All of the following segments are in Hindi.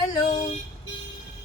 हेलो।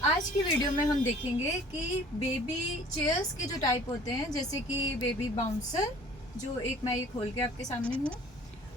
आज की वीडियो में हम देखेंगे कि बेबी चेयर्स के जो टाइप होते हैं, जैसे कि बेबी बाउंसर, जो एक मैं ये खोल के आपके सामने हूँ,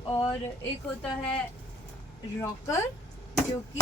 और एक होता है रॉकर, जो कि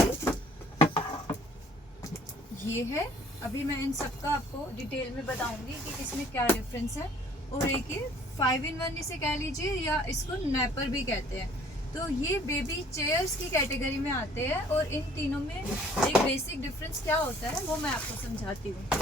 ये है। अभी मैं इन सब का आपको डिटेल में बताऊंगी कि इसमें क्या डिफरेंस है। और एक ये 5 in 1 इसे कह लीजिए, या इसको नैपर भी कहते हैं। तो ये बेबी चेयर्स की कैटेगरी में आते हैं, और इन तीनों में एक बेसिक डिफरेंस क्या होता है वो मैं आपको समझाती हूँ।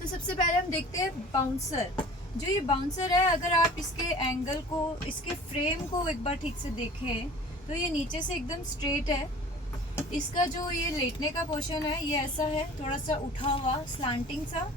तो सबसे पहले हम देखते हैं बाउंसर। जो ये बाउंसर है, अगर आप इसके एंगल को, इसके फ्रेम को एक बार ठीक से देखें तो ये नीचे से एकदम स्ट्रेट है। इसका जो ये लेटने का पोर्शन है ये ऐसा है, थोड़ा सा उठा हुआ स्लांटिंग सा।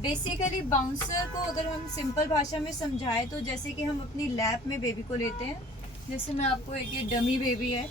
बेसिकली बाउंसर को अगर हम सिंपल भाषा में समझाएं तो जैसे कि हम अपनी लैप में बेबी को लेते हैं। जैसे मैं आपको एक ये डमी बेबी है,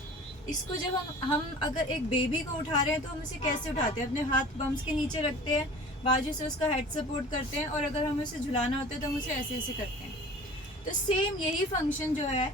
इसको जब हम अगर एक बेबी को उठा रहे हैं तो हम इसे कैसे उठाते हैं? अपने हाथ बम्स के नीचे रखते हैं, बाजू से उसका हेड सपोर्ट करते हैं, और अगर हमें उसे झुलाना होता है तो हम उसे ऐसे ऐसे करते हैं। तो सेम यही फंक्शन जो है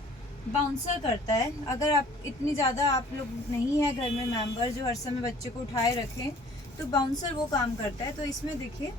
बाउंसर करता है। अगर आप इतनी ज़्यादा आप लोग नहीं है घर में मेंबर जो हर समय बच्चे को उठाए रखें, तो बाउंसर वो काम करता है। तो इसमें देखिए,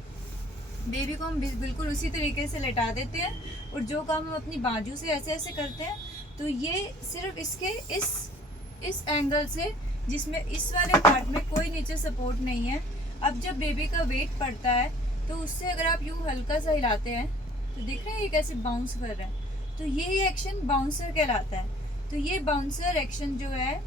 बेबी को हम बिल्कुल उसी तरीके से लेटा देते हैं, और जो काम हम अपनी बाजू से ऐसे ऐसे करते हैं, तो ये सिर्फ इसके इस एंगल से, जिसमें इस वाले पार्ट में कोई नीचे सपोर्ट नहीं है। अब जब बेबी का वेट पड़ता है तो उससे अगर आप यूँ हल्का सा हिलाते हैं तो देख रहे हैं ये कैसे बाउंस कर रहा है। तो ये एक्शन बाउंसर कहलाता है। तो ये बाउंसर एक्शन जो है,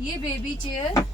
ये बेबी चेयर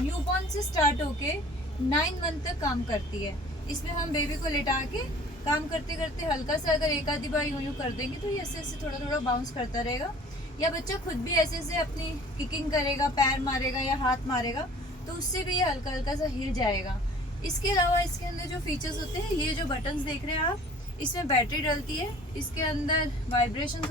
न्यूबॉर्न से स्टार्ट होके 9 मंथ तक काम करती है। इसमें हम बेबी को लेटा के काम करते करते हल्का सा अगर एक आधी बार यूं कर देंगे तो ये ऐसे ऐसे थोड़ा थोड़ा बाउंस करता रहेगा। या बच्चा खुद भी ऐसे ऐसे अपनी किकिंग करेगा, पैर मारेगा या हाथ मारेगा, तो उससे भी ये हल्का हल्का सा हिल जाएगा। इसके अलावा इसके अंदर जो फीचर्स होते हैं, ये जो बटन्स देख रहे हैं आप, इसमें बैटरी डलती है, इसके अंदर वाइब्रेशंस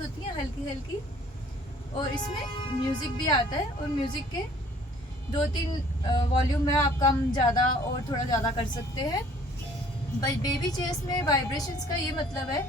होती हैं हल्की हल्की, और इसमें म्यूज़िक भी आता है। और म्यूज़िक के 2-3 वॉल्यूम में आप कम ज़्यादा और थोड़ा ज़्यादा कर सकते हैं। बेबी चेयर्स में वाइब्रेशंस का ये मतलब है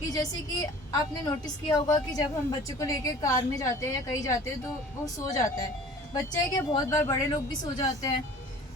कि जैसे कि आपने नोटिस किया होगा कि जब हम बच्चे को लेके कार में जाते हैं या कहीं जाते हैं तो वो सो जाता है। बच्चा है कि बहुत बार बड़े लोग भी सो जाते हैं।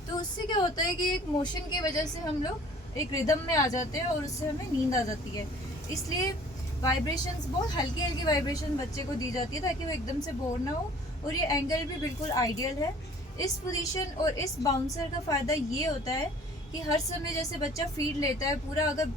तो उससे क्या होता है कि एक मोशन की वजह से हम लोग एक रिदम में आ जाते हैं और उससे हमें नींद आ जाती है। इसलिए वाइब्रेशंस, बहुत हल्की हल्की वाइब्रेशन बच्चे को दी जाती है ताकि वो एकदम से बोर ना हो। और ये एंगल भी बिल्कुल आइडियल है। इस पोजीशन और इस बाउंसर का फ़ायदा ये होता है कि हर समय जैसे बच्चा फीड लेता है पूरा, अगर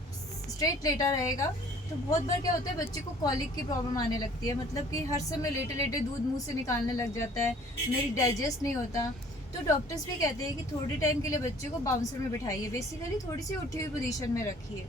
स्ट्रेट लेटा रहेगा तो बहुत बार क्या होता है बच्चे को कॉलिक की प्रॉब्लम आने लगती है। मतलब कि हर समय लेटे लेटे दूध मुंह से निकालने लग जाता है, मेरी डाइजेस्ट नहीं होता। तो डॉक्टर्स भी कहते हैं कि थोड़ी टाइम के लिए बच्चे को बाउंसर में बिठाइए, बेसिकली थोड़ी सी उठी हुई पोजीशन में रखिए।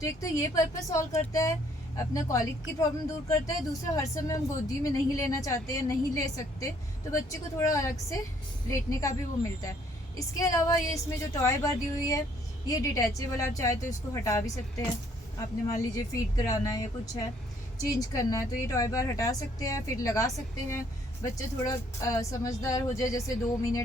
तो एक तो ये पर्पस सॉल्व करता है, अपना कॉलिक की प्रॉब्लम दूर करता है। दूसरा, हर समय हम गोदी में नहीं लेना चाहते हैं, नहीं ले सकते, तो बच्चे को थोड़ा अलग से लेटने का भी वो मिलता है। इसके अलावा ये इसमें जो टॉय बार दी हुई है, ये डिटैचेबल, आप चाहे तो इसको हटा भी सकते हैं। आपने मान लीजिए फीड कराना है या कुछ है, चेंज करना है, तो ये टॉय बार हटा सकते हैं, फिर लगा सकते हैं। बच्चा थोड़ा समझदार हो जाए, जैसे 2 महीने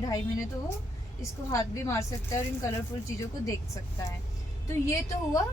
2.5 महीने, तो वो इसको हाथ भी मार सकता है और इन कलरफुल चीज़ों को देख सकता है। तो ये तो हुआ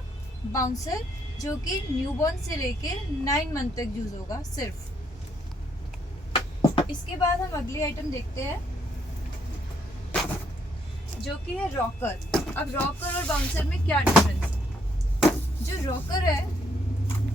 बाउंसर, जो कि न्यूबॉर्न से लेके 9 मंथ तक यूज़ होगा सिर्फ। इसके बाद हम अगली आइटम देखते हैं, जो कि है रॉकर। अब रॉकर और बाउंसर में क्या डिफरेंस है? जो रॉकर है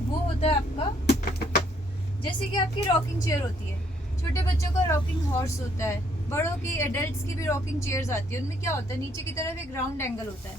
वो होता है आपका, जैसे कि आपकी रॉकिंग चेयर होती है, छोटे बच्चों का रॉकिंग हॉर्स होता है, बड़ों की, एडल्ट्स की भी रॉकिंग चेयर्स आती है। उनमें क्या होता है, नीचे की तरफ एक राउंड एंगल होता है।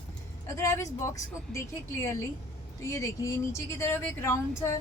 अगर आप इस बॉक्स को देखें क्लियरली तो ये देखिए, ये नीचे की तरफ एक राउंड सा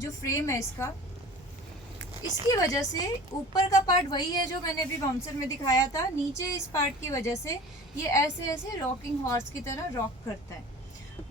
जो फ्रेम है इसका, इसकी वजह से ऊपर का पार्ट वही है जो मैंने अभी बाउंसर में दिखाया था, नीचे इस पार्ट की वजह से ये ऐसे ऐसे रॉकिंग हॉर्स की तरह रॉक करता है।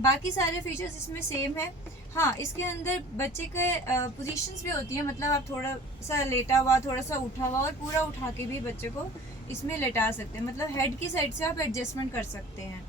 बाकी सारे फीचर्स इसमें सेम है। हाँ, इसके अंदर बच्चे के पोजीशंस भी होती हैं, मतलब आप थोड़ा सा लेटा हुआ, थोड़ा सा उठा हुआ, और पूरा उठा के भी बच्चे को इसमें लेटा सकते हैं। मतलब हेड की साइड से आप एडजस्टमेंट कर सकते हैं।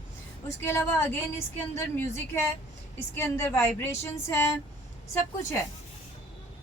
उसके अलावा अगेन इसके अंदर म्यूज़िक है, इसके अंदर वाइब्रेशंस हैं, सब कुछ है।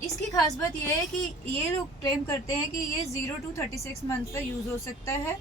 इसकी खास बात यह है कि ये लोग क्लेम करते हैं कि ये 0 to 36 मंथ तक यूज़ हो सकता है,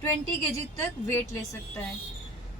20 kg तक वेट ले सकता है।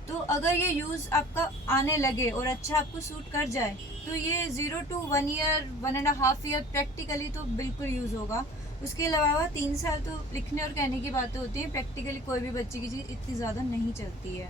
तो अगर ये यूज़ आपका आने लगे और अच्छा आपको सूट कर जाए तो ये 0 to 1 ईयर, 1.5 ईयर प्रैक्टिकली तो बिल्कुल यूज़ होगा। उसके अलावा 3 साल तो लिखने और कहने की बातें होती हैं, प्रैक्टिकली कोई भी बच्चे की चीज़ इतनी ज़्यादा नहीं चलती है,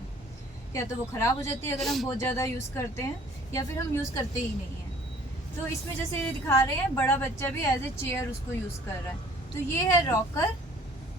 या तो वो ख़राब हो जाती है अगर हम बहुत ज़्यादा यूज़ करते हैं, या फिर हम यूज़ करते ही नहीं हैं। तो इसमें जैसे ये दिखा रहे हैं बड़ा बच्चा भी एज ए चेयर उसको यूज़ कर रहा है। तो ये है रॉकर,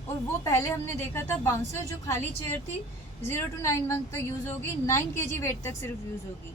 और वो पहले हमने देखा था बाउंसर जो खाली चेयर थी, 0 to 9 मंथ तक यूज़ होगी, 9 kg वेट तक सिर्फ यूज़ होगी।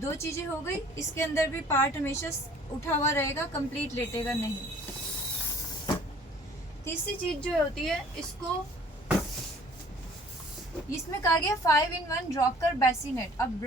2 चीज़ें हो गई। इसके अंदर भी पार्ट हमेशा उठा हुआ रहेगा, कंप्लीट लेटेगा नहीं। तीसरी चीज़ जो होती है, इसमें कहा गया 5-in-1 रॉकर बेसिनेट। अब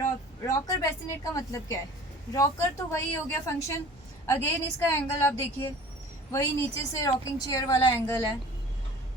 रॉकर बेसिनेट का मतलब क्या है? रॉकर तो वही हो गया फंक्शन, अगेन इसका एंगल आप देखिए, वही नीचे से रॉकिंग चेयर वाला एंगल है,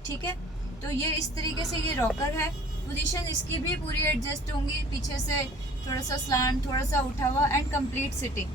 ठीक है। तो ये इस तरीके से ये रॉकर है। पोजीशन इसकी भी पूरी एडजस्ट होंगी, पीछे से थोड़ा सा स्लैंट, थोड़ा सा उठा हुआ एंड कंप्लीट सिटिंग।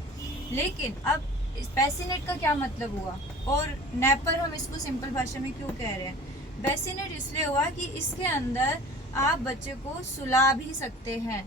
लेकिन अब इस बेसिनेट का क्या मतलब हुआ, और नैपर हम इसको सिंपल भाषा में क्यों कह रहे हैं? बेसिनेट इसलिए हुआ कि इसके अंदर आप बच्चे को सुला भी सकते हैं।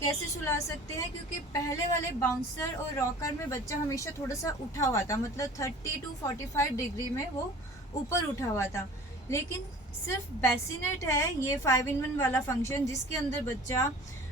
कैसे सुला सकते हैं? क्योंकि पहले वाले बाउंसर और रॉकर में बच्चा हमेशा थोड़ा सा उठा हुआ था, मतलब 30 to 45 डिग्री में वो ऊपर उठा हुआ था। लेकिन सिर्फ बेसिनेट है ये 5-in-1 वाला फंक्शन, जिसके अंदर बच्चा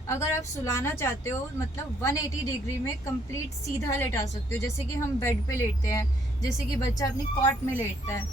अगर आप सुलाना चाहते हो, मतलब 180 डिग्री में कंप्लीट सीधा लेटा सकते हो, जैसे कि हम बेड पे लेटते हैं, जैसे कि बच्चा अपनी कॉट में लेटता है।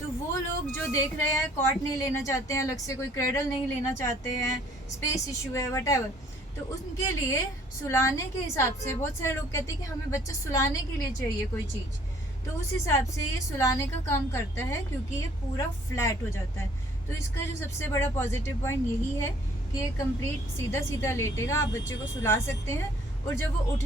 तो वो लोग जो देख रहे हैं कॉट नहीं लेना चाहते हैं, अलग से कोई क्रेडल नहीं लेना चाहते हैं, स्पेस इशू है, व्हाटएवर, तो उनके लिए सुलाने के हिसाब से बहुत सारे लोग कहते हैं कि हमें बच्चा सुलाने के लिए चाहिए कोई चीज़, तो उस हिसाब से ये सुलाने का काम करता है, क्योंकि ये पूरा फ्लैट हो जाता है। तो इसका जो सबसे बड़ा पॉजिटिव पॉइंट यही है कि ये कंप्लीट सीधा सीधा लेटेगा, आप बच्चे को सुला सकते हैं, और जब वो उठ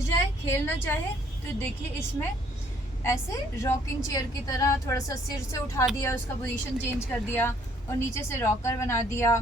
जाए, खेलना चाहे, तो देखिए इसमें ऐसे रॉकिंग चेयर की तरह थोड़ा सा सिर से उठा दिया, उसका पोजीशन चेंज कर दिया, और नीचे से रॉकर बना दिया,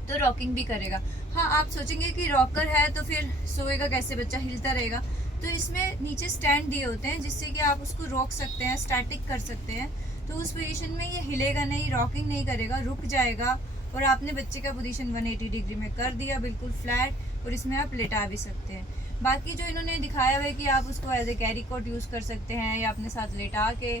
तो रॉकिंग भी करेगा। हाँ, आप सोचेंगे कि रॉकर है तो फिर सोएगा कैसे, बच्चा हिलता रहेगा। तो इसमें नीचे स्टैंड दिए होते हैं, जिससे कि आप उसको रोक सकते हैं, स्टैटिक कर सकते हैं। तो उस पोजीशन में ये हिलेगा नहीं, रॉकिंग नहीं करेगा, रुक जाएगा, और आपने बच्चे का पोजीशन 180 डिग्री में कर दिया, बिल्कुल फ्लैट, और इसमें आप लेटा भी सकते हैं। बाकी जो इन्होंने दिखाया हुआ है कि आप उसको as a carry coat use कर सकते हैं या अपने साथ लेटा के,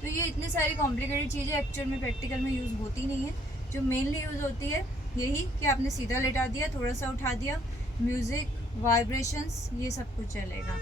तो ये इतनी सारी कॉम्प्लिकेटेड चीज़ें एक्चुअल में प्रैक्टिकल में यूज़ होती नहीं है। जो मेनली यूज़ होती है यही कि आपने सीधा लेटा दिया, थोड़ा सा उठा दिया, म्यूज़िक, वाइब्रेशंस, ये सब कुछ चलेगा।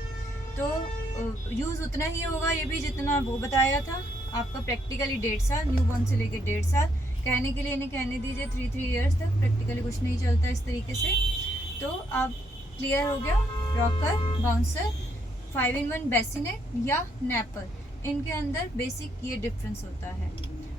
तो यूज़ उतना ही होगा ये भी जितना वो बताया था। आपका प्रैक्टिकली 1.5 साल, न्यूबॉर्न से लेके 1.5 साल, कहने के लिए इन्हें कहने दीजिए 3 ईयर्स तक, प्रैक्टिकली कुछ नहीं चलता इस तरीके से। तो आप क्लियर हो गया, रॉकर, बाउंसर, 5-in-1 बेसिनेट या नैपर, इनके अंदर बेसिक ये डिफरेंस होता है।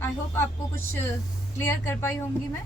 आई होप आपको कुछ क्लियर कर पाई होंगी मैं।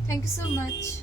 Thank you so much.